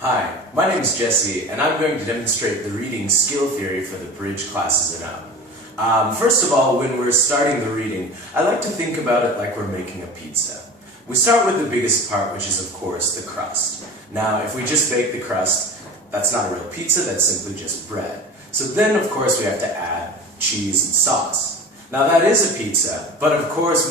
Hi, my name is Jesse, and I'm going to demonstrate the reading skill theory for the bridge classes and up. First of all, when we're starting the reading, I like to think about it like we're making a pizza. We start with the biggest part, which is, of course, the crust. Now, if we just bake the crust, that's not a real pizza, that's simply just bread. So then, of course, we have to add cheese and sauce. Now, that is a pizza, but of course,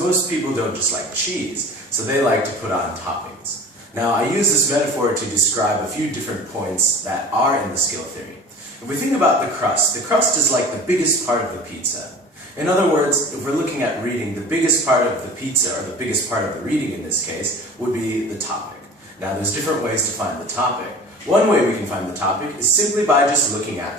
most people don't just like cheese, so they like to put on toppings. Now, I use this metaphor to describe a few different points that are in the skill theory. If we think about the crust is like the biggest part of the pizza. In other words, if we're looking at reading, the biggest part of the pizza, or the biggest part of the reading in this case, would be the topic. Now, there's different ways to find the topic. One way we can find the topic is simply by just looking at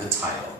the title.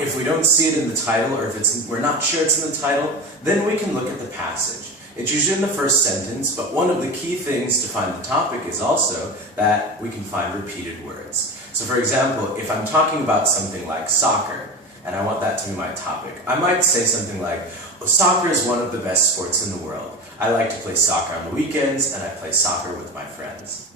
If we don't see it in the title, or if we're not sure it's in the title, then we can look at the passage. It's usually in the first sentence, but one of the key things to find the topic is also that we can find repeated words. So for example, if I'm talking about something like soccer, and I want that to be my topic, I might say something like, well, soccer is one of the best sports in the world. I like to play soccer on the weekends, and I play soccer with my friends.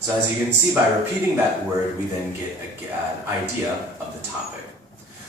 So as you can see, by repeating that word, we then get an idea of the topic.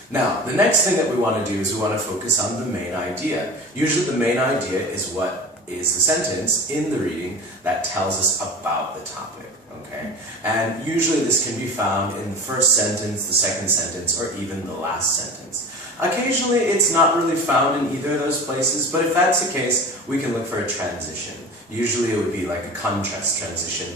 Now, the next thing that we want to do is we want to focus on the main idea. Usually the main idea is what is the sentence in the reading that tells us about the topic, okay? And usually this can be found in the first sentence, the second sentence, or even the last sentence. Occasionally it's not really found in either of those places, but if that's the case, we can look for a transition. Usually it would be like a contrast transition,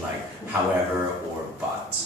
like however or but.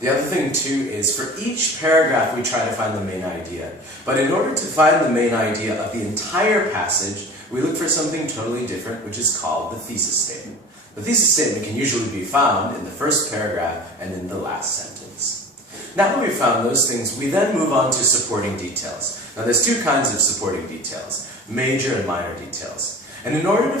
The other thing too is for each paragraph we try to find the main idea. But in order to find the main idea of the entire passage, we look for something totally different, which is called the thesis statement. The thesis statement can usually be found in the first paragraph and in the last sentence. Now that we've found those things, we then move on to supporting details. Now there's two kinds of supporting details, major and minor details. And in order to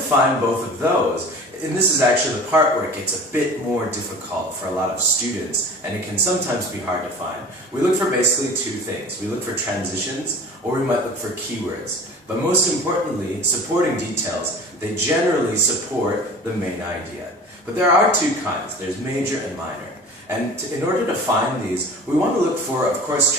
find both of those, and this is actually the part where it gets a bit more difficult for a lot of students, and it can sometimes be hard to find, we look for basically two things. We look for transitions, or we might look for keywords. But most importantly, supporting details, they generally support the main idea. But there are two kinds, there's major and minor. And in order to find these, we want to look for, of course,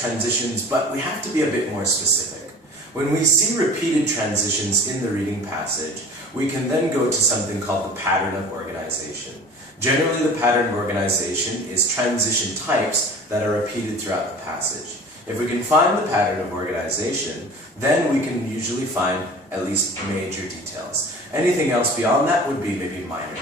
transitions, but we have to be a bit more specific. When we see repeated transitions in the reading passage, we can then go to something called the pattern of organization. Generally, the pattern of organization is transition types that are repeated throughout the passage. If we can find the pattern of organization, then we can usually find at least major details. Anything else beyond that would be maybe minor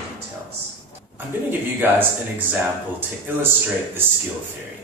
details. I'm going to give you guys an example to illustrate the skill theory.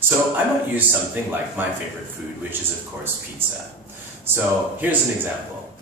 So I might use something like my favorite food, which is of course pizza. So here's an example.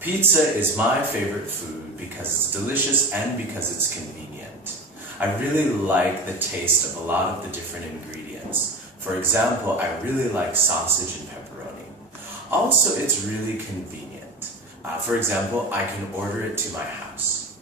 Pizza is my favorite food because it's delicious and because it's convenient. I really like the taste of a lot of the different ingredients. For example, I really like sausage and pepperoni. Also, it's really convenient. For example, I can order it to my house.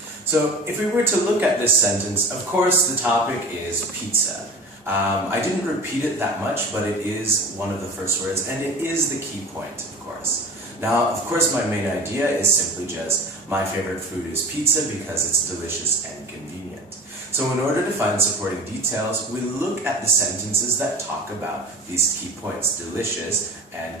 So if we were to look at this sentence, of course the topic is pizza. I didn't repeat it that much, but it is one of the first words, and it is the key point, of course. Now, of course, my main idea is simply just my favorite food is pizza because it's delicious and convenient. So in order to find supporting details, we look at the sentences that talk about these key points, delicious and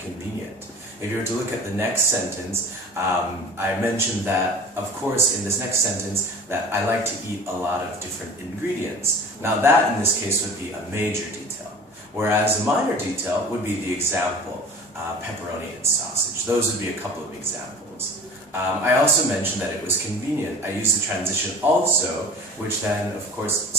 convenient. If you were to look at the next sentence, I mentioned that, of course, in this next sentence, that I like to eat a lot of different ingredients. Now that, in this case, would be a major detail, whereas a minor detail would be the example, pepperoni and sausage. Those would be a couple of examples. I also mentioned that it was convenient. I used the transition also, which then, of course,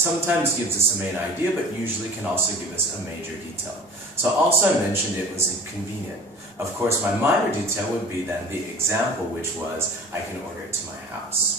sometimes gives us a main idea, but usually can also give us a major detail. So also I mentioned it was convenient. Of course, my minor detail would be then the example, which was, I can order it to my house.